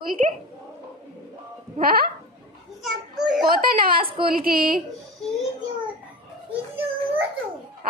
స్కూల్కి పోతున్నావా స్కూల్కి?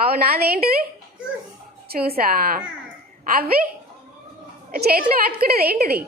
అవునా, అదేంటిది చూసా? అవి చేతిలో పట్టుకునేది ఏంటిది?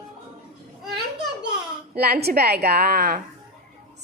లంచ్ బ్యాగా?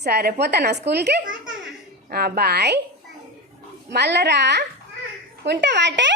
సరే పోతానా స్కూల్కి? బాయ్, మళ్ళా రా. ఉంటావాటే?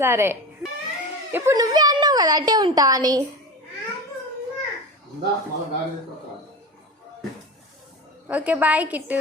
సరే. ఇప్పుడు నువ్వే అన్నావు కదా అట్టే ఉంటా అని. Okay bye Kittu.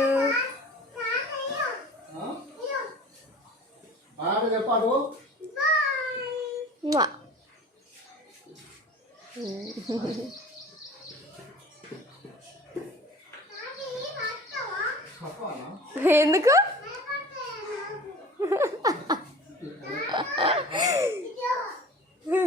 ఎందుకు?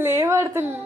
లేవడుతుంది.